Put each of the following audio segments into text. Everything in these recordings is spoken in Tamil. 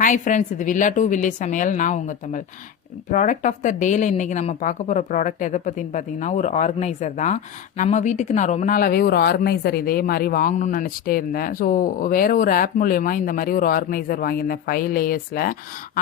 ஹாய் ஃப்ரெண்ட்ஸ், இது வில்லா டு வில்லேஜ் சமையல். நான் உங்கள் தமிழ். ப்ராடக்ட் ஆஃப் த டேயில் இன்றைக்கி நம்ம பார்க்க போகிற ப்ராடக்ட் எதை பற்றின்னு பார்த்தீங்கன்னா ஒரு ஆர்கனைசர் தான். நம்ம வீட்டுக்கு நான் ரொம்ப நாளாகவே ஒரு ஆர்கனைசர் இதே மாதிரி வாங்கணும்னு நினச்சிட்டே இருந்தேன். ஸோ வேறு ஒரு ஆப் மூலயமா இந்த மாதிரி ஒரு ஆர்கனைசர் வாங்கியிருந்தேன் 5 லேயர்ஸில்.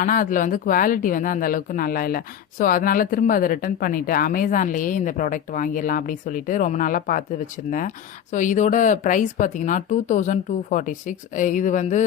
ஆனால் அதில் வந்து குவாலிட்டி வந்து அந்த அளவுக்கு நல்லா இல்லை. ஸோ அதனால் திரும்ப அதை ரிட்டர்ன் பண்ணிவிட்டு அமேசான்லேயே இந்த ப்ராடக்ட் வாங்கிடலாம் அப்படின்னு சொல்லிட்டு ரொம்ப நாளாக பார்த்து வச்சுருந்தேன். ஸோ இதோட ப்ரைஸ் பார்த்தீங்கன்னா 2246. இது வந்து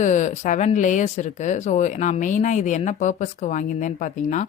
7 லேயர்ஸ் இருக்குது. ஸோ நான் மெயினாக இது என்ன பர்பஸ்க்கு வாங்கியிருந்தேன்னு பார்த்தீங்கன்னா,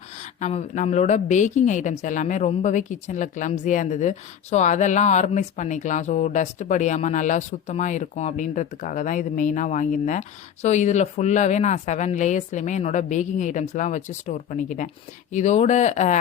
நம்மளோட பேக்கிங் ஐட்டம்ஸ் எல்லாமே ரொம்பவே கிச்சனில் கிளம்ஸியாக இருந்தது. ஸோ அதெல்லாம் ஆர்கனைஸ் பண்ணிக்கலாம். ஸோ டஸ்ட் படியாமல் நல்லா சுத்தமாக இருக்கும் அப்படின்றதுக்காக தான் இது மெயினாக வாங்கியிருந்தேன். ஸோ இதில் ஃபுல்லாகவே நான் 7 லேயர்ஸ்லையுமே என்னோட பேக்கிங் ஐட்டம்ஸ்லாம் வச்சு ஸ்டோர் பண்ணிக்கிட்டேன். இதோட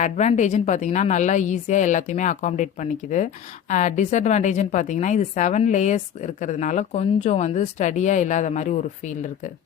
அட்வான்டேஜ்னு பார்த்தீங்கன்னா நல்லா ஈஸியாக எல்லாத்தையுமே அகாமடேட் பண்ணிக்குது. டிஸ்அட்வான்டேஜ்னு பார்த்தீங்கன்னா இது 7 லேயர்ஸ் இருக்கிறதுனால கொஞ்சம் வந்து ஸ்டடியாக இல்லாத மாதிரி ஒரு ஃபீல் இருக்குது.